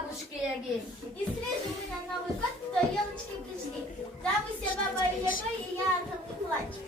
бабушки Яги. И встретили меня Новый год, то елочки пришли. Там и все баба Ягой, и я ангел плачу.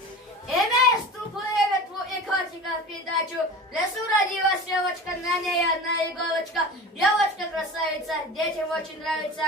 Эмес тупое твою котика в передачу. В лесу родилась девочка, на ней одна иголочка. Девочка красавица, детям очень нравится.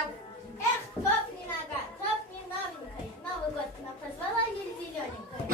Эх, топни нога, топни новенькая. Новый год она позвала еле зелененькая.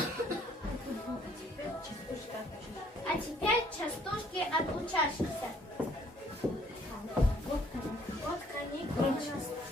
А теперь частушки от учащихся.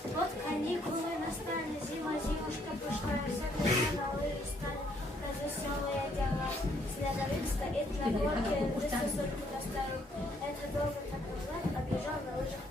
Вот каникулы настали, зимушка пошла, все на лыжи стали, развеселые дела. Следовик стоит на горке, высосотку доставил. Это долго так назад, объезжал на лыжах.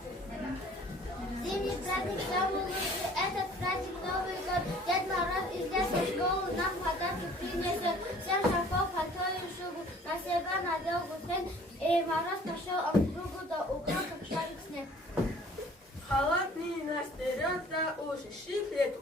Зимний праздник, новые лыжи, этот праздник Новый год. Дед Мороз из леса в школу нам подарки принесет. 7 шарфов, пальто и шубу, на себя надел гусень. И Мороз пошел округу до угла, как шарик снег. Холодный нас берется, уши щиплет,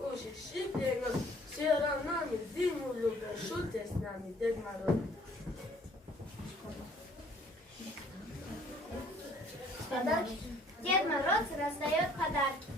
но все равно мы зиму любим, шутит с нами Дед Мороз. Подарки. Дед Мороз раздает подарки.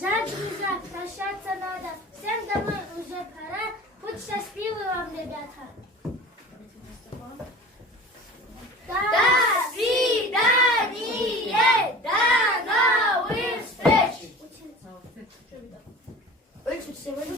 Жаль, друзья, прощаться надо. Всем домой уже пора. Будь счастливы вам, ребята.